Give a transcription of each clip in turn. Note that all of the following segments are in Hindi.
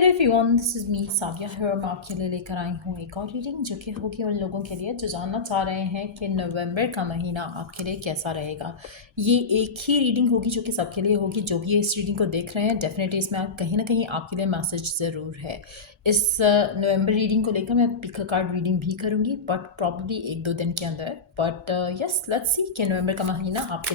Hello everyone, this is me Saviya है और मैं आपके लिए लेकर आई हूँ एक और रीडिंग जो कि होगी उन लोगों के लिए जो जानना चाह रहे हैं कि नवंबर का महीना आपके लिए कैसा रहेगा। ये एक ही रीडिंग होगी जो कि सबके लिए होगी। जो भी इस रीडिंग को देख रहे हैं डेफिनेटली इसमें कहीं ना कहीं आपके लिए मैसेज ज़रूर है। इस नवंबर रीडिंग को लेकर मैं पिक कार्ड रीडिंग भी करूँगी बट प्रॉब्ली 1-2 दिन के अंदर। बट यस, लेट्स सी कि नवंबर का महीना आपके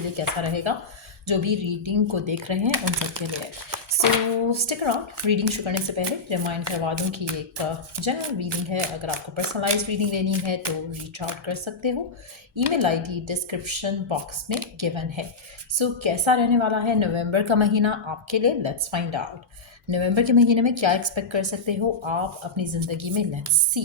लिए कैसा रहेगा जो भी रीडिंग को देख रहे हैं उन सब के लिए। सो स्टिक अराउंड। रीडिंग शुरू करने से पहले रिमाइंड करवा दूँ कि एक जनरल रीडिंग है। अगर आपको पर्सनलाइज रीडिंग लेनी है तो रीच आउट कर सकते हो। ईमेल आईडी डिस्क्रिप्शन बॉक्स में गिवन है। सो कैसा रहने वाला है नवंबर का महीना आपके लिए, लेट्स फाइंड आउट। नवंबर के महीने में क्या एक्सपेक्ट कर सकते हो आप अपनी ज़िंदगी में, let's see.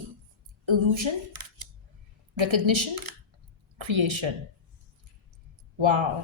Illusion, recognition, creation. Wow,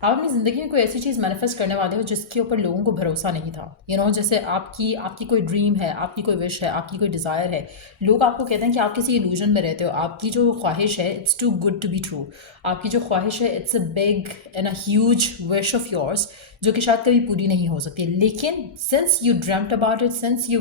आप अपनी ज़िंदगी में कोई ऐसी चीज़ मैनिफेस्ट करने वाले हो जिसके ऊपर लोगों को भरोसा नहीं था। जैसे आपकी आपकी कोई ड्रीम है, आपकी कोई विश है, आपकी कोई डिज़ायर है। लोग आपको कहते हैं कि आप किसी इल्यूजन में रहते हो। आपकी जो ख्वाहिश है it's too good to be true. आपकी जो ख्वाहिश है it's a big and a huge wish of yours जो कि शायद कभी पूरी नहीं हो सकती। लेकिन since you dreamed about it, since you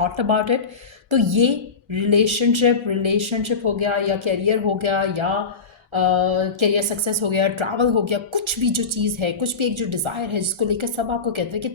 thought about it, तो ये रिलेशनशिप हो गया या कैरियर हो गया या करियर सक्सेस हो गया, ट्रैवल हो गया, कुछ भी जो चीज़ है, कुछ भी एक जो डिज़ायर है जिसको लेकर सब आपको कहते हैं कि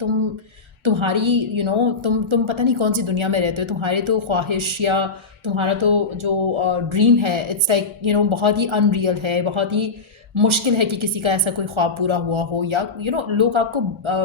तुम्हारी तुम पता नहीं कौन सी दुनिया में रहते हो। तुम्हारी तो ख्वाहिश या तुम्हारा तो जो ड्रीम है इट्स लाइक बहुत ही अनरियल है, बहुत ही मुश्किल है कि किसी का ऐसा कोई ख्वाब पूरा हुआ हो। या लोग आपको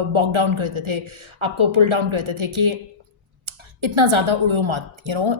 बॉक डाउन करते थे, आपको पुल डाउन करते थे कि इतना ज़्यादा उड़ो मत।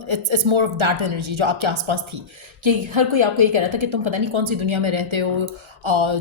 It's more of that energy जो आपके आसपास थी कि हर कोई आपको ये कह रहा था कि तुम पता नहीं कौन सी दुनिया में रहते हो,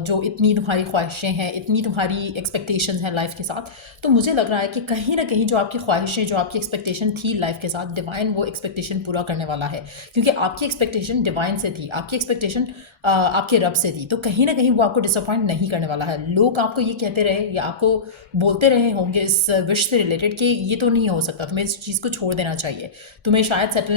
जो इतनी तुम्हारी ख्वाहिशें हैं, इतनी तुम्हारी एक्सपेक्टेशंस हैं लाइफ के साथ। तो मुझे लग रहा है कि कहीं ना कहीं जो आपकी ख्वाहिशें, जो आपकी एक्सपेक्टेशन थी लाइफ के साथ, डिवाइन वो एक्सपेक्टेशन पूरा करने वाला है। क्योंकि आपकी एक्सपेक्टेशन डिवाइन से थी, आपकी एक्सपेक्टेशन आपके रब से थी। तो कहीं ना कहीं वो आपको डिसअपॉइंट नहीं करने वाला है। लोग आपको ये कहते रहे या आपको बोलते रहे होंगे इस विश से रिलेटेड कि ये तो नहीं हो सकता, तुम्हें इस चीज़ को छोड़ देना चाहिए, तुम्हें शायद सेटल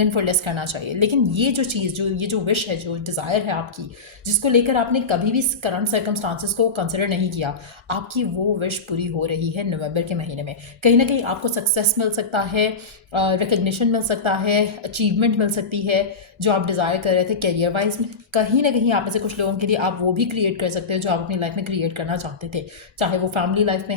इन फॉर लेस करना चाहिए। लेकिन ये जो चीज़, ये जो विश है, जो डिज़ायर है आपकी, जिसको लेकर आपने कभी भी करंट सर्कमस्टांसिस को कंसिडर नहीं किया, आपकी वो विश पूरी हो रही है नवंबर के महीने में। कहीं ना कहीं आपको सक्सेस मिल सकता है, रिकग्निशन मिल सकता है, अचीवमेंट मिल सकती है जो आप डिज़ायर कर रहे थे कैरियर वाइज में। कहीं ना कहीं आप में से कुछ लोगों के लिए आप वो भी क्रिएट कर सकते हो जो आप अपनी लाइफ में क्रिएट करना चाहते थे। चाहे वो फैमिली लाइफ में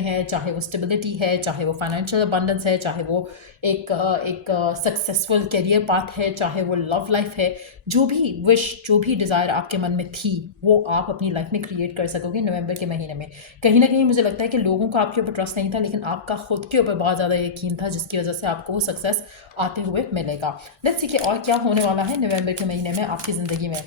है, चाहे वो स्टेबिलिटी है, चाहे वो फाइनेंशियल अबंडेंस है, चाहे वो एक सक्सेसफुल कैरियर पाथ है, चाहे वो लव लाइफ है। जो भी विश, जो भी डिज़ायर आपके मन में थी वो आप अपनी लाइफ में क्रिएट कर सकोगे नवंबर के महीने में। कहीं ना कहीं मुझे लगता है कि लोगों को आपके ऊपर ट्रस्ट नहीं था, लेकिन आपका खुद के ऊपर बहुत ज़्यादा यकीन था जिसकी वजह से आपको वो सक्सेस आते हुए मिलेगा। लेट्स सी कि और क्या होने वाला है नवंबर के महीने में आपकी ज़िंदगी में।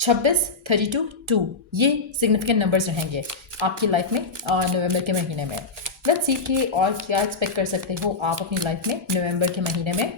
26, 32, 2 ये सिग्निफिकेंट नंबर्स रहेंगे आपकी लाइफ में नवंबर के महीने में। लेट्स सी कि और क्या एक्सपेक्ट कर सकते हो आप अपनी लाइफ में नवंबर के महीने में।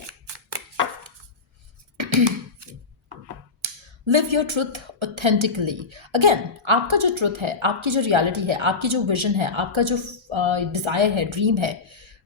Live your truth authentically. Again, आपका जो ट्रूथ है, आपकी जो रियलिटी है, आपकी जो विजन है, आपका जो डिज़ायर है, ड्रीम है,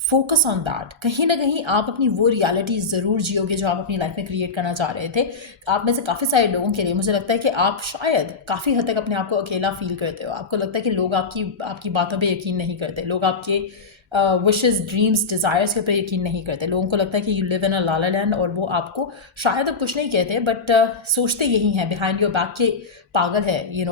फोकस ऑन दैट। कहीं ना कहीं आप अपनी वो रियलिटी ज़रूर जियोगे जो आप अपनी लाइफ में क्रिएट करना चाह रहे थे। आप में से काफ़ी सारे लोगों के लिए मुझे लगता है कि आप शायद काफ़ी हद तक अपने आप को अकेला फील करते हो। आपको लगता है कि लोग आपकी बातों पे यकीन नहीं करते, लोग आपके विशेस, ड्रीम्स, डिज़ायर्स के ऊपर यकीन नहीं करते। लोगों को लगता है कि you live in a la la land और वो आपको शायद अब कुछ नहीं कहते बट सोचते यही हैं बिहाइंड योर बैक के पागल है,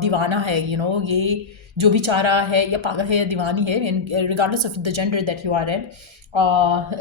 दीवाना है, ये जो भी चाह रहा है या पागल है या दीवानी है, regardless of the gender that you are in,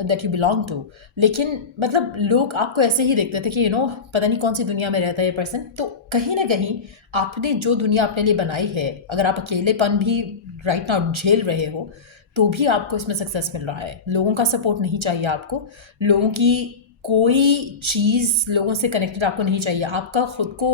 that you belong to. लेकिन मतलब लोग आपको ऐसे ही देखते थे कि पता नहीं कौन सी दुनिया में रहता है ये पर्सन। तो कहीं ना कहीं आपने जो दुनिया अपने लिए बनाई है, अगर आप अकेलेपन भी राइट नाउ झेल रहे हो तो भी आपको इसमें सक्सेस मिल रहा है। लोगों का सपोर्ट नहीं चाहिए आपको, लोगों की कोई चीज़, लोगों से कनेक्टेड आपको नहीं चाहिए। आपका खुद को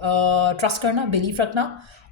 ट्रस्ट करना, बिलीफ रखना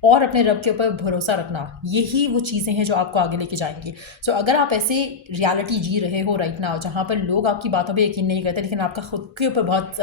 और अपने रब के ऊपर भरोसा रखना, यही वो चीज़ें हैं जो आपको आगे लेके जाएंगी। सो अगर आप ऐसे रियलिटी जी रहे हो राइट नाउ जहाँ पर लोग आपकी बातों पे यकीन नहीं करते लेकिन आपका खुद के ऊपर बहुत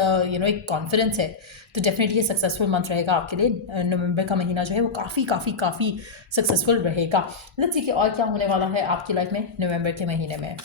एक कॉन्फिडेंस है, तो डेफिनेटली ये सक्सेसफुल मंथ रहेगा आपके लिए। नवंबर का महीना जो है वो काफ़ी काफ़ी काफ़ी सक्सेसफुल रहेगा। लेट्स सी कि और क्या होने वाला है आपकी लाइफ में नवंबर के महीने में।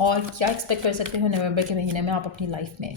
और क्या एक्सपेक्ट कर सकते हो नवंबर के महीने में आप अपनी लाइफ में।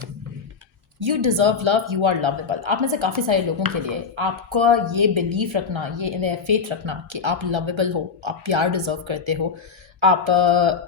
You deserve love, you are lovable. आप में से काफ़ी सारे लोगों के लिए आपका ये बिलीफ रखना, ये फेथ रखना कि आप लवेबल हो, आप प्यार डिज़र्व करते हो, आप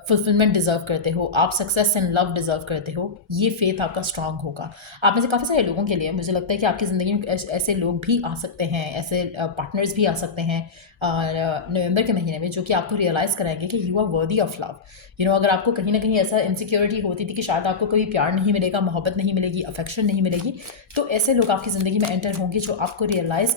फुलफिलमेंट डिज़र्व करते हो, आप सक्सेस एंड लव डिज़र्व करते हो, ये फेथ आपका स्ट्रांग होगा। आप में से काफ़ी सारे लोगों के लिए मुझे लगता है कि आपकी ज़िंदगी में ऐसे लोग भी आ सकते हैं, ऐसे पार्टनर्स भी आ सकते हैं नवंबर के महीने में, जो कि आपको रियलाइज़ कराएंगे कि you are worthy of love. अगर आपको कहीं ना कहीं ऐसा इनसिक्योरिटी होती थी कि शायद आपको कभी प्यार नहीं मिलेगा, मोहब्बत नहीं मिलेगी, अफेक्शन नहीं मिलेगी, तो ऐसे लोग आपकी ज़िंदगी में एंटर होंगे जो आपको रियलाइज़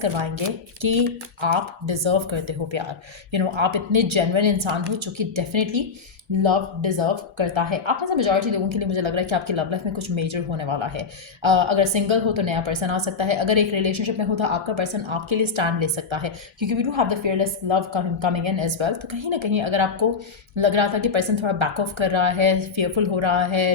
करवाएंगे कि आप डिज़र्व करते हो प्यार। आप इतने जेन्युइन इंसान हो जो कि डेफिनेटली लव डिज़र्व करता है। आप में से मेजॉरिटी लोगों के लिए मुझे लग रहा है कि आपकी लव लाइफ में कुछ मेजर होने वाला है। अगर सिंगल हो तो नया पर्सन आ सकता है, अगर एक रिलेशनशिप में हो तो आपका पर्सन आपके लिए स्टैंड ले सकता है, क्योंकि we do have the fearless love coming in as well. तो कहीं ना कहीं अगर आपको लग रहा था कि पर्सन थोड़ा बैक ऑफ कर रहा है, फेयरफुल हो रहा है,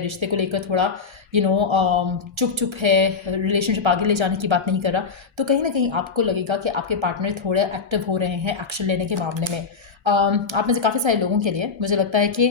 रिश्ते को लेकर थोड़ा चुप चुप है, रिलेशनशिप आगे ले जाने की बात नहीं कर रहा, तो कहीं ना कहीं आपको लगेगा कि आपके पार्टनर थोड़े एक्टिव हो रहे हैं एक्शन लेने के मामले में। आप में से काफ़ी सारे लोगों के लिए मुझे लगता है कि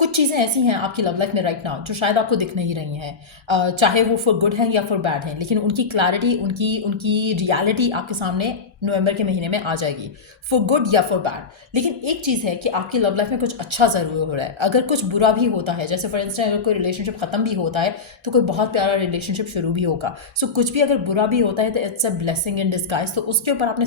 कुछ चीज़ें ऐसी हैं आपकी लव लाइफ में राइट नाउ जो शायद आपको दिख नहीं रही हैं, चाहे वो फॉर गुड हैं या फॉर बैड हैं, लेकिन उनकी क्लैरिटी, उनकी उनकी रियलिटी आपके सामने नवंबर के महीने में आ जाएगी, फॉर गुड या फॉर बैड। लेकिन एक चीज़ है कि आपकी लव लाइफ में कुछ अच्छा ज़रूर हो रहा है। अगर कुछ बुरा भी होता है, जैसे फॉर इंस्टेंस अगर कोई रिलेशनशिप ख़त्म भी होता है तो कोई बहुत प्यारा रिलेशनशिप शुरू भी होगा। सो कुछ भी अगर बुरा भी होता है तो it's a blessing in disguise. तो उसके ऊपर आपने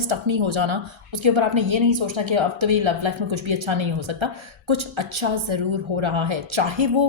स्टक नहीं हो जाना, उसके ऊपर आपने ये नहीं सोचना कि अब तो मेरी लव लाइफ में कुछ भी अच्छा नहीं हो सकता। कुछ अच्छा ज़रूर हो रहा है, चाहे वो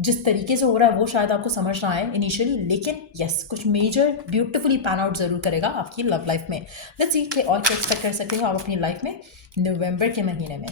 जिस तरीके से हो रहा है वो शायद आपको समझ ना आए इनिशियली, लेकिन यस कुछ मेजर ब्यूटिफुली पैन आउट ज़रूर करेगा आपकी लव लाइफ में। लेट्स सी कि और क्या एक्सपेक्ट कर सकते हो आप अपनी लाइफ में नवंबर के महीने में,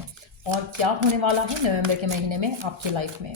और क्या होने वाला है नवंबर के महीने में आपकी लाइफ में।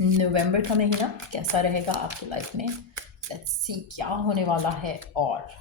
नवंबर का महीना कैसा रहेगा आपकी लाइफ में, लेट्स सी क्या होने वाला है। और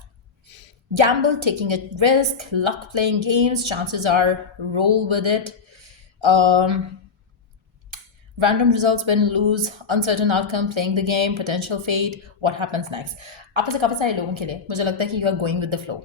gamble, taking a risk, luck, playing games, chances are roll with it, um, random results, win, lose, uncertain outcome, playing the game, potential fate, what happens next। आप ऐसे काफ़ी सारे लोगों के लिए मुझे लगता है कि you are going with the flow.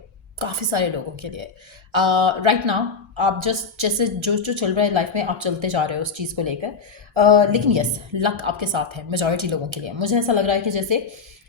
काफ़ी सारे लोगों के लिए राइट नाउ आप जस्ट जैसे जो जो चल रहा है लाइफ में आप चलते जा रहे हो उस चीज़ को लेकर, लेकिन यस लक आपके साथ है मेजॉरिटी लोगों के लिए। मुझे ऐसा लग रहा है कि जैसे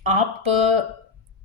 आप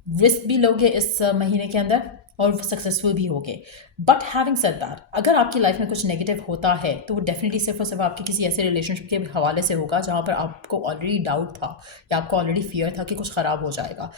रिस्क भी लोगे इस महीने के अंदर और सक्सेसफुल भी होगे। बट हैविंग सेड दैट, अगर आपकी लाइफ में कुछ नेगेटिव होता है तो वो डेफिनेटली सिर्फ और सिर्फ आपके किसी ऐसे रिलेशनशिप के हवाले से होगा जहाँ पर आपको ऑलरेडी डाउट था या आपको ऑलरेडी फियर था कि कुछ ख़राब हो जाएगा,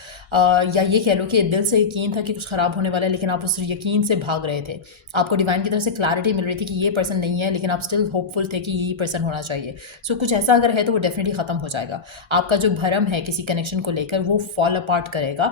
या ये कह लो कि दिल से यकीन था कि कुछ ख़राब होने वाला है, लेकिन आप उस यकीन से भाग रहे थे। आपको डिवाइन की तरफ से क्लैरिटी मिल रही थी कि ये पर्सन नहीं है, लेकिन आप स्टिल होपफुल थे कि यही पर्सन होना चाहिए। सो कुछ ऐसा अगर है तो वो डेफिनेटली ख़त्म हो जाएगा। आपका जो भरम है किसी कनेक्शन को लेकर वो फॉल अपार्ट करेगा,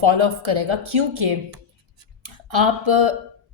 फॉल ऑफ करेगा, क्योंकि आप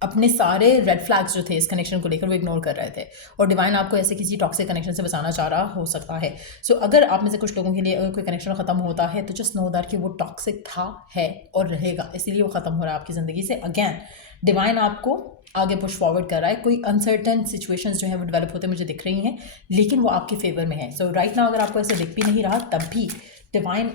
अपने सारे रेड फ्लैग्स जो थे इस कनेक्शन को लेकर वो इग्नोर कर रहे थे, और डिवाइन आपको ऐसे किसी टॉक्सिक कनेक्शन से बचाना चाह रहा हो सकता है। सो अगर आप में से कुछ लोगों के लिए अगर कोई कनेक्शन ख़त्म होता है तो जस्ट नो दैट कि वो टॉक्सिक था, है और रहेगा, इसीलिए वो ख़त्म हो रहा है आपकी ज़िंदगी से। अगेन डिवाइन आपको आगे पुश फॉरवर्ड कर रहा है। कोई अनसर्टन सिचुएशंस जो है वो डेवलप होते मुझे दिख रही हैं, लेकिन वो आपके फेवर में है। सो राइट नाउ अगर आपको ऐसे दिख भी नहीं रहा तब भी डिवाइन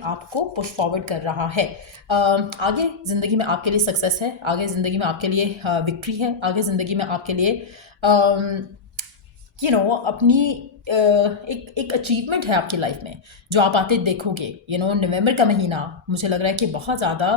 आपको पुश फॉरवर्ड कर रहा है। आगे ज़िंदगी में आपके लिए सक्सेस है, आगे ज़िंदगी में आपके लिए विक्ट्री है, आगे ज़िंदगी में आपके लिए अपनी एक अचीवमेंट है आपकी लाइफ में जो आप आते देखोगे। नवंबर का महीना मुझे लग रहा है कि बहुत ज़्यादा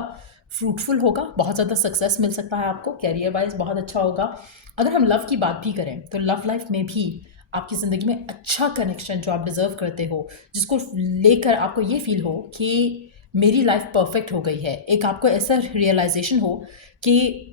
फ्रूटफुल होगा, बहुत ज़्यादा सक्सेस मिल सकता है आपको, कैरियर वाइज बहुत अच्छा होगा। अगर हम लव की बात भी करें तो लव लाइफ में भी आपकी ज़िंदगी में अच्छा कनेक्शन जो आप डिज़र्व करते हो, जिसको लेकर आपको ये फील हो कि मेरी लाइफ परफेक्ट हो गई है, एक आपको ऐसा रियलाइजेशन हो कि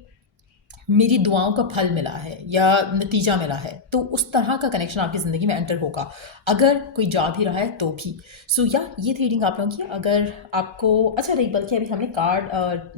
मेरी दुआओं का फल मिला है या नतीजा मिला है, तो उस तरह का कनेक्शन आपकी ज़िंदगी में एंटर होगा, अगर कोई जा भी रहा है तो भी। सो या ये थी रीडिंग आप लोगों की। अगर आपको अच्छा नहीं, बल्कि अभी हमने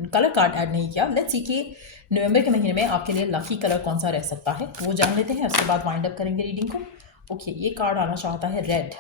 कलर कार्ड ऐड नहीं किया। लेट्स सी कि नवंबर के महीने में आपके लिए लकी कलर कौन सा रह सकता है, वो जान लेते हैं, उसके बाद वाइंड अप करेंगे रीडिंग को। ओके, ये कार्ड आना चाहता है red,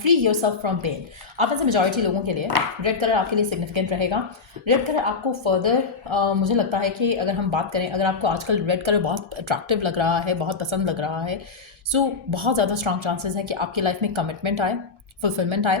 free yourself from pain. आप ऐसे मेजॉरिटी लोगों के लिए रेड कलर आपके लिए सिग्निफिकेंट रहेगा। रेड कलर आपको फर्दर मुझे लगता है कि अगर हम बात करें, अगर आपको आजकल रेड कलर बहुत अट्रैक्टिव लग रहा है, बहुत पसंद लग रहा है, सो बहुत ज़्यादा स्ट्रॉन्ग चांसेस है कि आपकी लाइफ में कमिटमेंट आए, फुलफिलमेंट आए,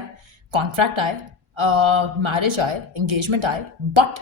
कॉन्ट्रैक्ट आए, मैरिज आए, इंगेजमेंट आए। बट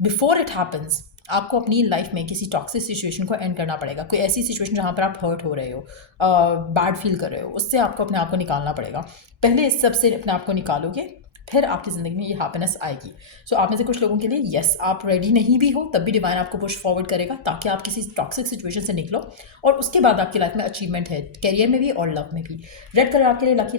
बिफोर इट हैपन्स आपको अपनी लाइफ में किसी टॉक्सिक सिचुएशन को एंड करना पड़ेगा। कोई ऐसी सिचुएशन जहाँ पर आप हर्ट हो रहे हो, बैड फील कर रहे हो, उससे आपको अपने आप को निकालना पड़ेगा। पहले इस सब से अपने आप को निकालोगे, फिर आपकी ज़िंदगी में ये हैप्पीनेस आएगी। सो आप में से कुछ लोगों के लिए यस, आप रेडी नहीं भी हो तब भी डिवाइन आपको पुश फॉरवर्ड करेगा ताकि आप किसी टॉक्सिक सिचुएशन से निकलो और उसके बाद आपकी लाइफ में अचीवमेंट है, करियर में भी और लव में भी। रेड कलर आपके लिए लकी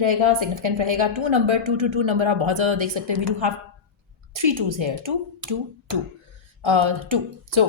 रहेगा, सिग्निफिकेंट रहेगा। 2 नंबर, 222 नंबर आप बहुत ज़्यादा देख सकते हैं। We do have 3 2s here, 2 2 2 2। So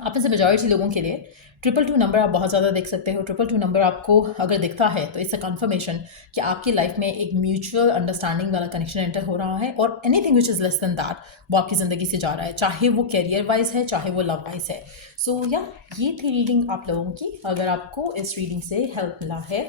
आप में से मेजॉरिटी लोगों के लिए 222 नंबर आप बहुत ज़्यादा देख सकते हो। 222 नंबर आपको अगर दिखता है तो इससे कन्फर्मेशन कि आपकी लाइफ में एक म्यूचुअल अंडरस्टैंडिंग वाला कनेक्शन एंटर हो रहा है और anything which is less than that वो आपकी ज़िंदगी से जा रहा है, चाहे वो कैरियर वाइज है, चाहे वो लव वाइज है। सो या ये थी रीडिंग आप लोगों की। अगर आपको इस रीडिंग से हेल्प मिला है,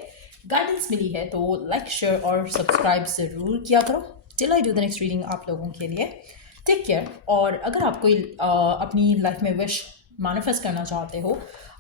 गाइडेंस मिली है, तो लाइक, शेयर और सब्सक्राइब ज़रूर किया करो। Till I do the next reading आप लोगों के लिए टेक केयर। और अगर आप कोई अपनी लाइफ में विश मैनिफेस्ट करना चाहते हो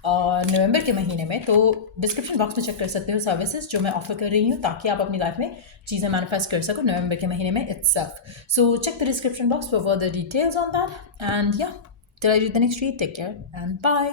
नवंबर के महीने में, तो डिस्क्रिप्शन बॉक्स में चेक कर सकते हो सर्विसेज जो मैं ऑफर कर रही हूँ ताकि आप अपनी लाइफ में चीज़ें मैनिफेस्ट कर सको नवंबर के महीने में itself. So check the description box for further details on that end या till I do the next read, take care and bye.